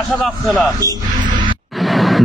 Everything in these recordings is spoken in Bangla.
আসা যাচ্ছে না।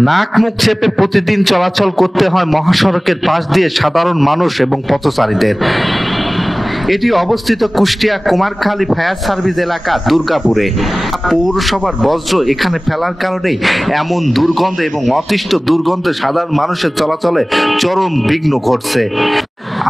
নাক মুখ চেপে প্রতিদিন চলাচল করতে হয় মহাসড়কের পাশ দিয়ে সাধারণ মানুষ এবং পথচারীদের। এটি অবস্থিত কুষ্টিয়া কুমারখালী ফায়ার সার্ভিস এলাকা দুর্গাপুরে। পৌরসভার বজ্র এখানে ফেলার কারণেই এমন দুর্গন্ধ এবং অতিষ্ঠ দুর্গন্ধে সাধারণ মানুষের চলাচলে চরম বিঘ্ন ঘটছে।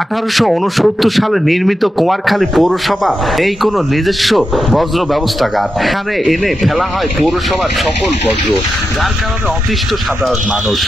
1869 সালে নির্মিত কুমারখালী পৌরসভা এই কোনো নিজস্ব বজ্র ব্যবস্থাগার। এখানে এনে ফেলা হয় পৌরসভার সকল বজ্র, যার কারণে অতিষ্ঠ সাধারণ মানুষ।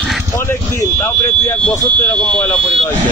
অনেকদিন, তারপরে 2-1 বছর তো এরকম ময়লা পড়ে রয়েছে।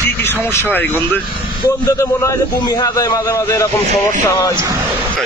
কি কি সমস্যা হয় গন্ধে? গন্ধতে মনে হয় যে বমি হয়ে যায়, মাঝে মাঝে এরকম সমস্যা হয়।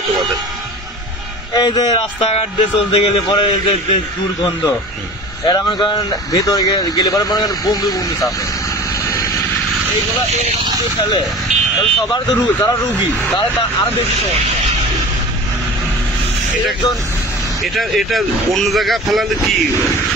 তোমাদের এই যে রাস্তাঘাট দিয়ে চলতে গেলে পরে যে দুর্গন্ধ, এরা মনে করেন ভেতরে গেলে পরে মনে করেন বমি চাপে, এইগুলা ফেলে সবার তো যারা রুগী তারা আরো বেশি সমস্যা। এটা অন্য জায়গায় ফেলালে কি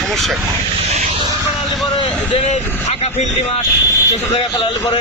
সমস্যা? ফেলালে পরে যে ফাঁকা ফিল্ডি মাঠ সেসব জায়গায় ফেলালে পরে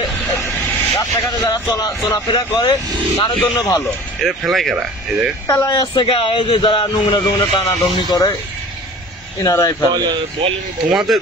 রাস্তাঘাটে যারা চলাফেরা করে তাদের জন্য ভালো। এটা ফেলাই কারা? ফেলাই আসছে এই যে যারা নোংরা টানাটানি করে এনারাই ফেলে। তোমাদের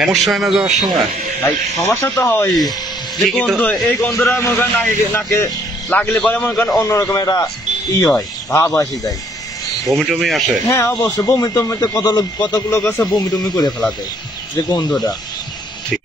সমস্যা হয় না যাওয়ার সময়? সমস্যা তো হয়, এই গন্ধটা মনে করেন নাকে লাগলে পরে মনে করেন অন্যরকম একটা হয়, ভাব আসি যায়, বমি টমি আসে। হ্যাঁ অবশ্যই বমি টমিতে কতগুলো আছে বমি টমি করে ফেলা যায় যে গন্ধটা। ঠিক।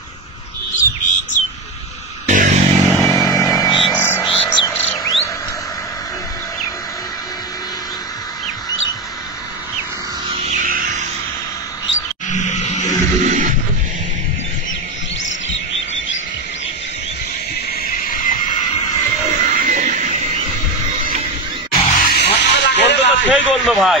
সেই গন্ধ ভাই,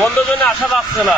গন্ধ জন্য আসা যাচ্ছে না।